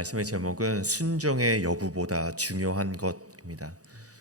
말씀의 제목은 순종의 여부보다 중요한 것입니다.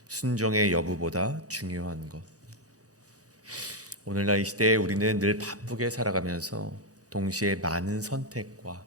순종의 여부보다 중요한 것. 오늘날 이 시대에 우리는 늘 바쁘게 살아가면서 동시에 많은 선택과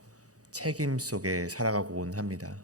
책임 속에 살아가곤 합니다.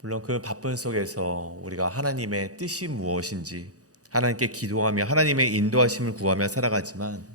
물론 그 바쁜 속에서 우리가 하나님의 뜻이 무엇인지 하나님께 기도하며 하나님의 인도하심을 구하며 살아가지만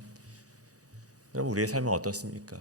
여러분, 우리의 삶은 어떻습니까?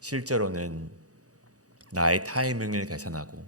실제로는 나의 타이밍을 계산하고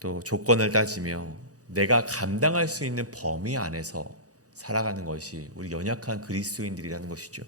또 조건을 따지며 내가 감당할 수 있는 범위 안에서 살아가는 것이 우리 연약한 그리스도인들이라는 것이죠.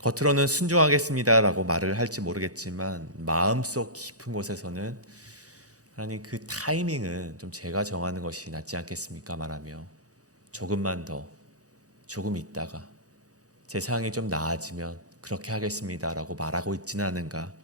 겉으로는 순종하겠습니다라고 말을 할지 모르겠지만 마음속 깊은 곳에서는 하나님, 그 타이밍은 좀 제가 정하는 것이 낫지 않겠습니까? 말하며 조금만 더, 조금 있다가 제 상황이 좀 나아지면 그렇게 하겠습니다라고 말하고 있지는 않은가,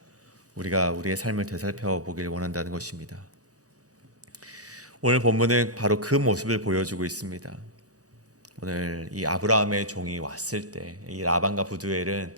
우리가 우리의 삶을 되살펴 보길 원한다는 것입니다. 오늘 본문은 바로 그 모습을 보여주고 있습니다. 오늘 이 아브라함의 종이 왔을 때 이 라반과 부두엘은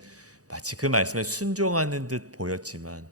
마치 그 말씀에 순종하는 듯 보였지만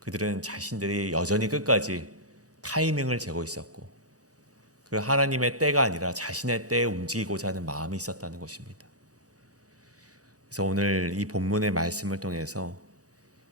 그들은 자신들이 여전히 끝까지 타이밍을 재고 있었고 그 하나님의 때가 아니라 자신의 때에 움직이고자 하는 마음이 있었다는 것입니다. 그래서 오늘 이 본문의 말씀을 통해서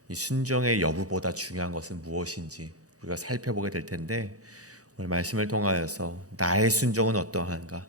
이 순종의 여부보다 중요한 것은 무엇인지 우리가 살펴보게 될 텐데, 오늘 말씀을 통하여서 나의 순종은 어떠한가,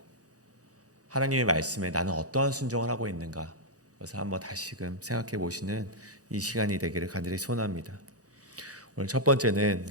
하나님의 말씀에 나는 어떠한 순종을 하고 있는가, 그래서 한번 다시금 생각해 보시는 이 시간이 되기를 간절히 소원합니다. 오늘 첫 번째는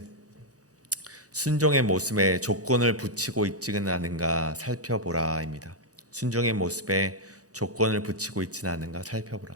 순종의 모습에 조건을 붙이고 있지는 않은가 살펴보라입니다. 순종의 모습에 조건을 붙이고 있지는 않은가 살펴보라.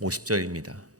50절입니다.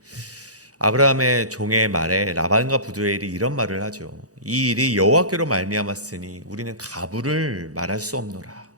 아브라함의 종의 말에 라반과 부두엘이 이런 말을 하죠. 이 일이 여호와께로 말미암았으니 우리는 가부를 말할 수 없노라.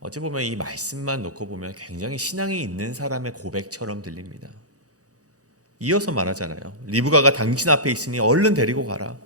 어찌 보면 이 말씀만 놓고 보면 굉장히 신앙이 있는 사람의 고백처럼 들립니다. 이어서 말하잖아요. 리브가가 당신 앞에 있으니 얼른 데리고 가라.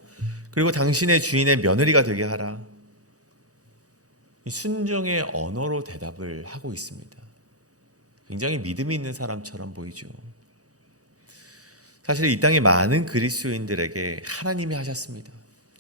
그리고 당신의 주인의 며느리가 되게 하라. 이 순종의 언어로 대답을 하고 있습니다. 굉장히 믿음이 있는 사람처럼 보이죠. 사실 이 땅에 많은 그리스도인들에게 하나님이 하셨습니다.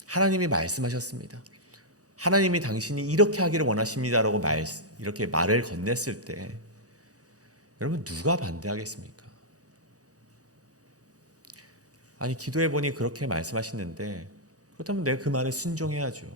하나님이 말씀하셨습니다. 하나님이 당신이 이렇게 하기를 원하십니다라고 이렇게 말을 건넸을 때 여러분, 누가 반대하겠습니까? 아니, 기도해보니 그렇게 말씀하시는데 그렇다면 내가 그 말에 순종해야죠.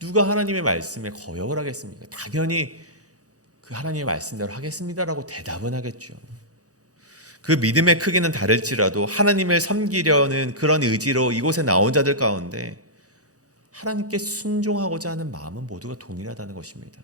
누가 하나님의 말씀에 거역을 하겠습니까? 당연히 그 하나님의 말씀대로 하겠습니다라고 대답은 하겠죠. 그 믿음의 크기는 다를지라도 하나님을 섬기려는 그런 의지로 이곳에 나온 자들 가운데 하나님께 순종하고자 하는 마음은 모두가 동일하다는 것입니다.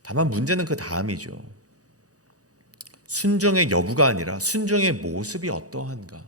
다만 문제는 그 다음이죠. 순종의 여부가 아니라 순종의 모습이 어떠한가.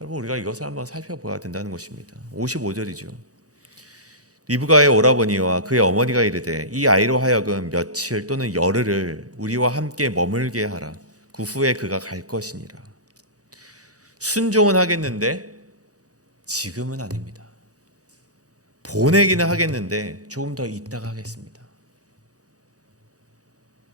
여러분, 우리가 이것을 한번 살펴봐야 된다는 것입니다. 55절이죠. 리브가의 오라버니와 그의 어머니가 이르되 이 아이로 하여금 며칠 또는 열흘을 우리와 함께 머물게 하라. 그 후에 그가 갈 것이니라. 순종은 하겠는데 지금은 아닙니다. 보내기는 하겠는데 조금 더 있다가 하겠습니다.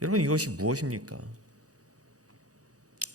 여러분, 이것이 무엇입니까?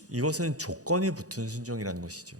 이것은 조건이 붙은 순종이라는 것이죠.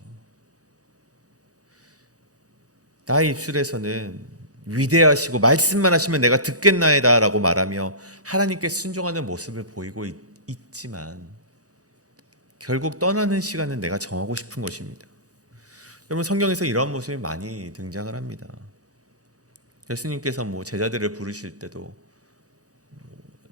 나의 입술에서는 위대하시고 말씀만 하시면 내가 듣겠나이다 라고 말하며 하나님께 순종하는 모습을 보이고 있지만 결국 떠나는 시간은 내가 정하고 싶은 것입니다. 여러분, 성경에서 이러한 모습이 많이 등장을 합니다. 예수님께서 제자들을 부르실 때도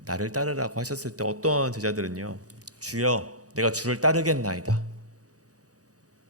나를 따르라고 하셨을 때 어떤 제자들은요, 주여 내가 주를 따르겠나이다.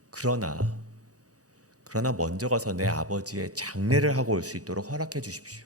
그러나 먼저 가서 내 아버지의 장례를 하고 올 수 있도록 허락해 주십시오.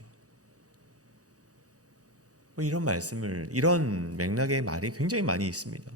이런 말씀을, 이런 맥락의 말이 굉장히 많이 있습니다.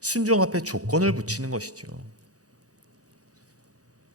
순종 앞에 조건을 붙이는 것이죠.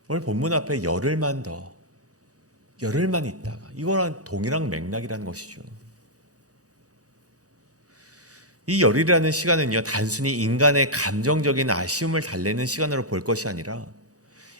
오늘 본문 앞에 열흘만 더, 열흘만 있다가, 이거랑 동일한 맥락이라는 것이죠. 이 열흘이라는 시간은요, 단순히 인간의 감정적인 아쉬움을 달래는 시간으로 볼 것이 아니라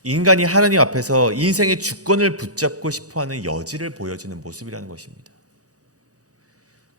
인간이 하나님 앞에서 인생의 주권을 붙잡고 싶어하는 여지를 보여주는 모습이라는 것입니다.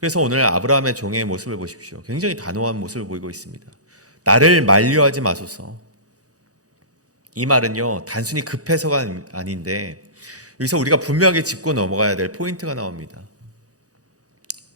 그래서 오늘 아브라함의 종의 모습을 보십시오. 굉장히 단호한 모습을 보이고 있습니다. 나를 만류하지 마소서. 이 말은요, 단순히 급해서가 아닌데 여기서 우리가 분명하게 짚고 넘어가야 될 포인트가 나옵니다.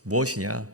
무엇이냐?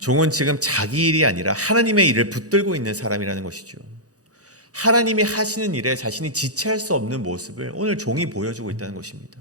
종은 지금 자기 일이 아니라 하나님의 일을 붙들고 있는 사람이라는 것이죠. 하나님이 하시는 일에 자신이 지체할 수 없는 모습을 오늘 종이 보여주고 있다는 것입니다.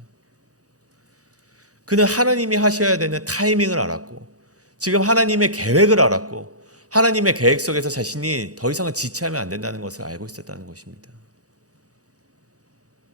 그는 하나님이 하셔야 되는 타이밍을 알았고, 지금 하나님의 계획을 알았고, 하나님의 계획 속에서 자신이 더 이상은 지체하면 안 된다는 것을 알고 있었다는 것입니다.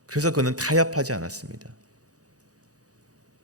그래서 그는 타협하지 않았습니다.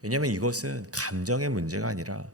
왜냐하면 이것은 감정의 문제가 아니라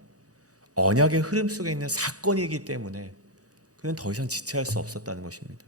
언약의 흐름 속에 있는 사건이기 때문에 그는 더 이상 지체할 수 없었다는 것입니다.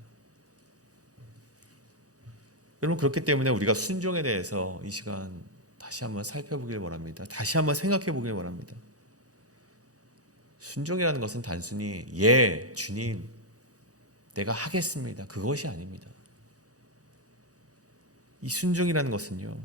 여러분, 그렇기 때문에 우리가 순종에 대해서 이 시간 다시 한번 살펴보길 원합니다. 다시 한번 생각해 보길 원합니다. 순종이라는 것은 단순히 예, 주님, 내가 하겠습니다. 그것이 아닙니다. 이 순종이라는 것은요,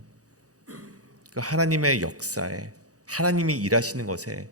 그 하나님의 역사에, 하나님이 일하시는 것에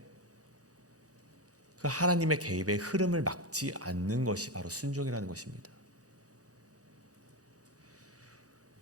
그 하나님의 개입의 흐름을 막지 않는 것이 바로 순종이라는 것입니다.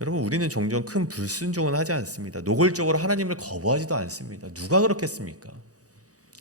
여러분, 우리는 종종 큰 불순종은 하지 않습니다. 노골적으로 하나님을 거부하지도 않습니다. 누가 그렇겠습니까?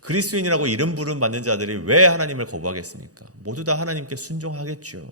그리스도인이라고 이름 부름 받는 자들이 왜 하나님을 거부하겠습니까? 모두 다 하나님께 순종하겠죠.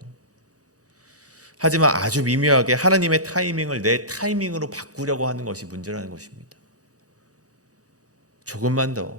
하지만 아주 미묘하게 하나님의 타이밍을 내 타이밍으로 바꾸려고 하는 것이 문제라는 것입니다. 조금만 더,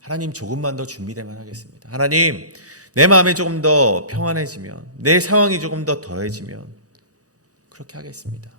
하나님 조금만 더 준비되면 하겠습니다. 하나님, 내 마음이 조금 더 평안해지면, 내 상황이 조금 더 더해지면 그렇게 하겠습니다.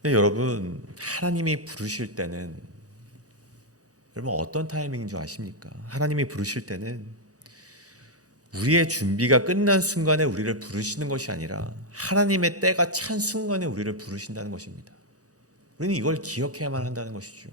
근데 여러분, 하나님이 부르실 때는, 여러분 어떤 타이밍인 줄 아십니까? 하나님이 부르실 때는 우리의 준비가 끝난 순간에 우리를 부르시는 것이 아니라 하나님의 때가 찬 순간에 우리를 부르신다는 것입니다. 우리는 이걸 기억해야만 한다는 것이죠.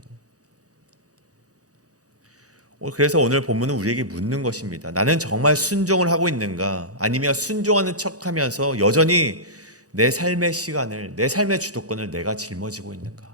그래서 오늘 본문은 우리에게 묻는 것입니다. 나는 정말 순종을 하고 있는가? 아니면 순종하는 척하면서 여전히 내 삶의 시간을, 내 삶의 주도권을 내가 짊어지고 있는가?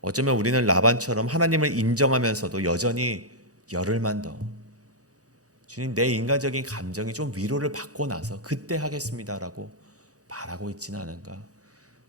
어쩌면 우리는 라반처럼 하나님을 인정하면서도 여전히 열흘만 더, 주님, 내 인간적인 감정이 좀 위로를 받고 나서 그때 하겠습니다라고 말하고 있지는 않은가?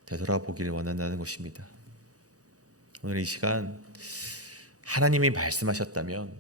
되돌아보기를 원한다는 것입니다. 오늘 이 시간 하나님이 말씀하셨다면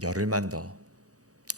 열흘만 더,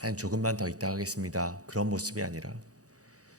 아니 조금만 더 있다 가겠습니다, 그런 모습이 아니라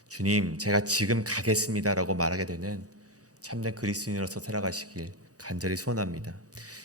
주님, 제가 지금 가겠습니다라고 말하게 되는 참된 그리스도인으로서 살아가시길 간절히 소원합니다.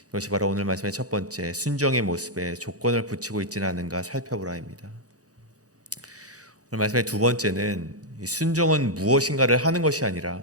이것이 바로 오늘 말씀의 첫 번째, 순종의 모습에 조건을 붙이고 있지는 않은가 살펴보라입니다. 오늘 말씀의 두 번째는 순종은 무엇인가를 하는 것이 아니라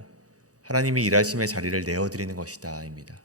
하나님이 일하심의 자리를 내어드리는 것이다 입니다.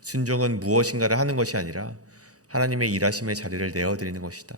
순종은 무엇인가를 하는 것이 아니라 하나님의 일하심의 자리를 내어드리는 것이다.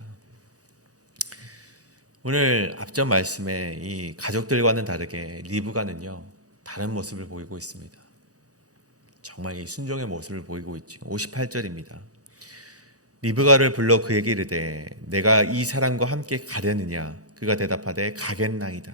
오늘 앞전 말씀에 이 가족들과는 다르게 리브가는요, 다른 모습을 보이고 있습니다. 정말 이 순종의 모습을 보이고 있죠. 58절입니다. 리브가를 불러 그에게 이르되 내가 이 사람과 함께 가려느냐? 그가 대답하되 가겠나이다.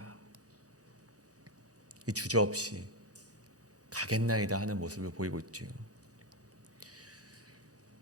이 주저없이 가겠나이다 하는 모습을 보이고 있죠.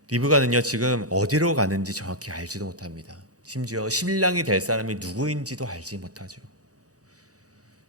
리브가는요, 지금 어디로 가는지 정확히 알지도 못합니다. 심지어 신랑이 될 사람이 누구인지도 알지 못하죠.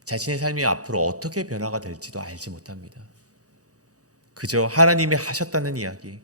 자신의 삶이 앞으로 어떻게 변화가 될지도 알지 못합니다. 그저 하나님이 하셨다는 이야기,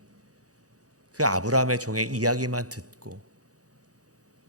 그 아브라함의 종의 이야기만 듣고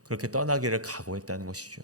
그렇게 떠나기를 각오했다는 것이죠.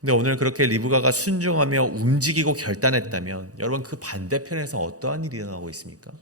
근데 오늘 그렇게 리브가가 순종하며 움직이고 결단했다면 여러분, 그 반대편에서 어떠한 일이 일어나고 있습니까?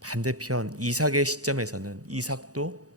반대편 이삭의 시점에서는 이삭도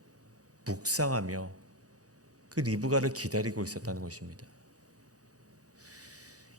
묵상하며 그 리브가를 기다리고 있었다는 것입니다.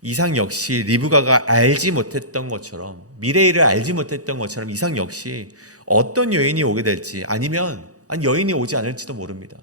이삭 역시 리브가가 알지 못했던 것처럼, 미래일을 알지 못했던 것처럼 이삭 역시 어떤 여인이 오게 될지, 아니면 여인이 오지 않을지도 모릅니다.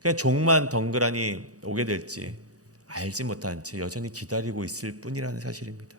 그냥 종만 덩그러니 오게 될지 알지 못한 채 여전히 기다리고 있을 뿐이라는 사실입니다.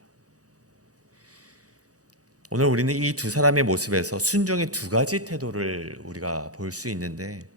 오늘 우리는 이 두 사람의 모습에서 순종의 두 가지 태도를 우리가 볼 수 있는데,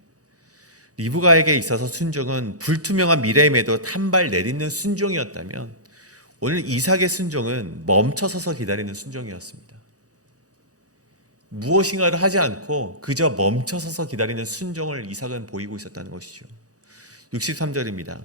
리브가에게 있어서 순종은 불투명한 미래임에도 한 발 내딛는 순종이었다면, 오늘 이삭의 순종은 멈춰서서 기다리는 순종이었습니다. 무엇인가를 하지 않고 그저 멈춰서서 기다리는 순종을 이삭은 보이고 있었다는 것이죠. 63절입니다.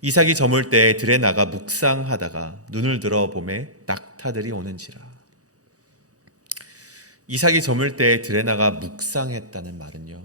이삭이 저물 때 들에 나가 묵상하다가 눈을 들어 보매 낙타들이 오는지라. 이삭이 저물 때 들에 나가 묵상했다는 말은요,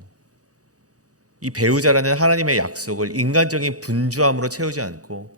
이 배우자라는 하나님의 약속을 인간적인 분주함으로 채우지 않고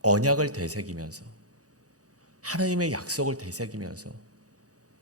언약을 되새기면서, 하나님의 약속을 되새기면서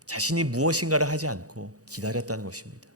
자신이 무엇인가를 하지 않고 기다렸다는 것입니다.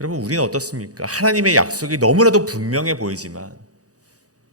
여러분, 우리는 어떻습니까? 하나님의 약속이 너무나도 분명해 보이지만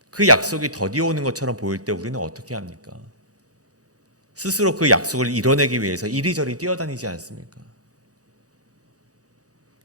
그 약속이 더디오는 것처럼 보일 때 우리는 어떻게 합니까? 스스로 그 약속을 이뤄내기 위해서 이리저리 뛰어다니지 않습니까?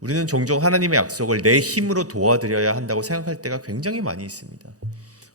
우리는 종종 하나님의 약속을 내 힘으로 도와드려야 한다고 생각할 때가 굉장히 많이 있습니다.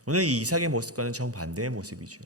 오늘 이 이삭의 모습과는 정반대의 모습이죠.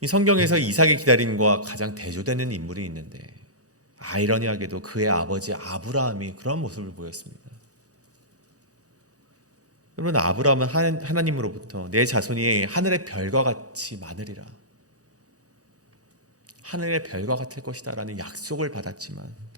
이 성경에서 이삭의 기다림과 가장 대조되는 인물이 있는데, 아이러니하게도 그의 아버지 아브라함이 그런 모습을 보였습니다. 여러분, 아브라함은 하나님으로부터 내 자손이 하늘의 별과 같이 많으리라, 하늘의 별과 같을 것이다 라는 약속을 받았지만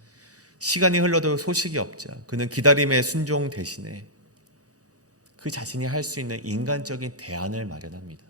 시간이 흘러도 소식이 없자 그는 기다림의 순종 대신에 그 자신이 할 수 있는 인간적인 대안을 마련합니다.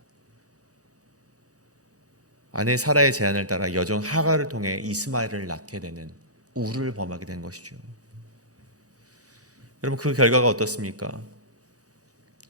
아내 사라의 제안을 따라 여종 하갈을 통해 이스마엘을 낳게 되는 우를 범하게 된 것이죠. 여러분, 그 결과가 어떻습니까?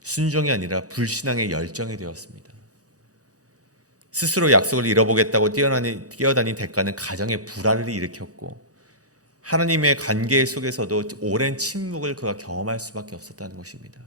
순종이 아니라 불신앙의 열정이 되었습니다. 스스로 약속을 잃어보겠다고 뛰어다닌 대가는 가정의 불화를 일으켰고, 하나님의 관계 속에서도 오랜 침묵을 그가 경험할 수밖에 없었다는 것입니다.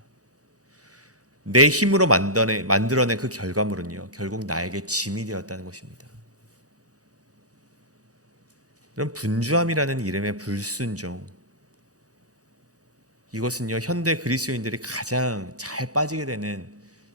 내 힘으로 만들어낸 그 결과물은요, 결국 나에게 짐이 되었다는 것입니다. 이런 분주함이라는 이름의 불순종, 이것은요, 현대 그리스도인들이 가장 잘 빠지게 되는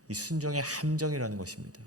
이 순종의 함정이라는 것입니다.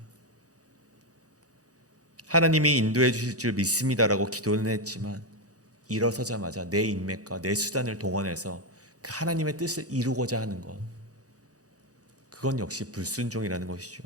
하나님이 인도해 주실 줄 믿습니다라고 기도는 했지만 일어서자마자 내 인맥과 내 수단을 동원해서 그 하나님의 뜻을 이루고자 하는 것, 그건 역시 불순종이라는 것이죠.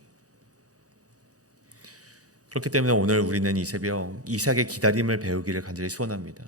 그렇기 때문에 오늘 우리는 이 새벽 이삭의 기다림을 배우기를 간절히 소원합니다.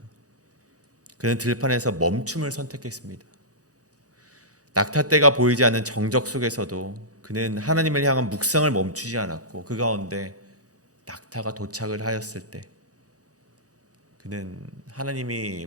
그는 들판에서 멈춤을 선택했습니다. 낙타떼가 보이지 않는 정적 속에서도 그는 하나님을 향한 묵상을 멈추지 않았고, 그 가운데 낙타가 도착을 하였을 때 그는 하나님이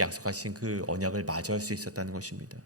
약속하신 그 언약을 마주할 수 있었다는 것입니다.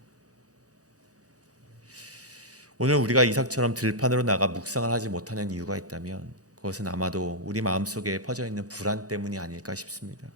오늘 우리가 이삭처럼 들판으로 나가 묵상을 하지 못하는 이유가 있다면 그것은 아마도 우리 마음속에 퍼져있는 불안 때문이 아닐까 싶습니다.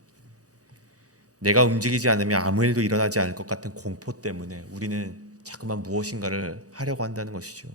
내가 움직이지 않으면 아무 일도 일어나지 않을 것 같은 공포 때문에 우리는 자꾸만 무엇인가를 하려고 한다는 것이죠.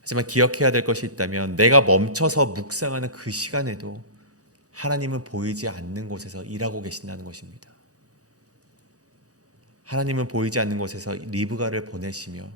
하지만 기억해야 될 것이 있다면, 내가 멈춰서 묵상하는 그 시간에도 하나님은 보이지 않는 곳에서 일하고 계신다는 것입니다. 하나님은 보이지 않는 곳에서 리브가를 보내시며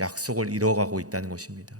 약속을 이뤄가고 있다는 것입니다.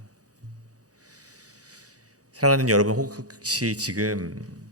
사랑하는 여러분, 혹시 지금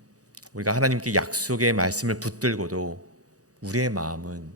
우리가 하나님께 약속의 말씀을 붙들고도 우리의 마음은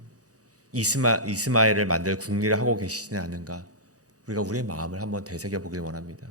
이스마엘을 만들 궁리를 하고 계시지는 않은가? 우리가 우리의 마음을 한번 되새겨 보길 원합니다.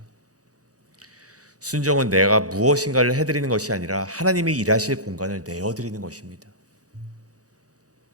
순종은 내가 무엇인가를 해드리는 것이 아니라 하나님이 일하실 공간을 내어드리는 것입니다.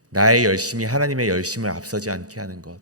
나의 열심이 하나님의 열심을 앞서지 않게 하는 것,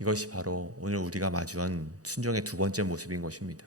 이것이 바로 오늘 우리가 마주한 순종의 두 번째 모습인 것입니다.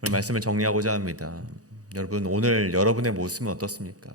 오늘 말씀을 정리하고자 합니다. 여러분, 오늘 여러분의 모습은 어떻습니까?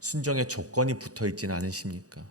순종의 조건이 붙어 있지는 않으십니까?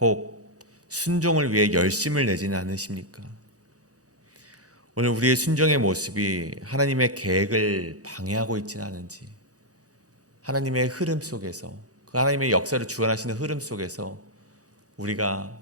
혹 순종을 위해 열심을 내지는 않으십니까? 오늘 우리의 순종의 모습이 하나님의 계획을 방해하고 있지는 않은지, 하나님의 흐름 속에서, 그 하나님의 역사를 주관하시는 흐름 속에서 우리가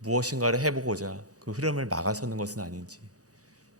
무엇인가를 해보고자 그 흐름을 막아서는 것은 아닌지,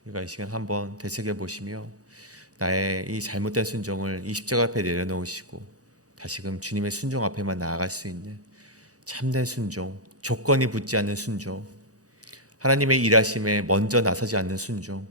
우리가 이 시간 한번 되새겨 보시며 나의 이 잘못된 순종을 이 십자가 앞에 내려놓으시고 다시금 주님의 순종 앞에만 나아갈 수 있는 참된 순종, 조건이 붙지 않는 순종, 하나님의 일하심에 먼저 나서지 않는 순종,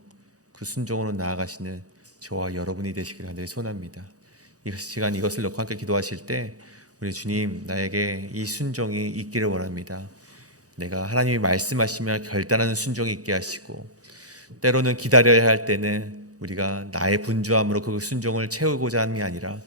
그 순종으로 나아가시는 저와 여러분이 되시길 간절히 소원합니다. 이 시간 이것을 놓고 함께 기도하실 때 우리 주님, 나에게 이 순종이 있기를 원합니다. 내가 하나님이 말씀하시면 결단하는 순종이 있게 하시고, 때로는 기다려야 할 때는 우리가 나의 분주함으로 그 순종을 채우고자 함이 아니라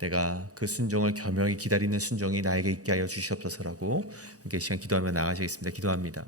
내가 그 순종을 겸허히 기다리는 순종이 나에게 있게 하여 주시옵소서라고 함께 시간 기도하며 나아가시겠습니다. 기도합니다.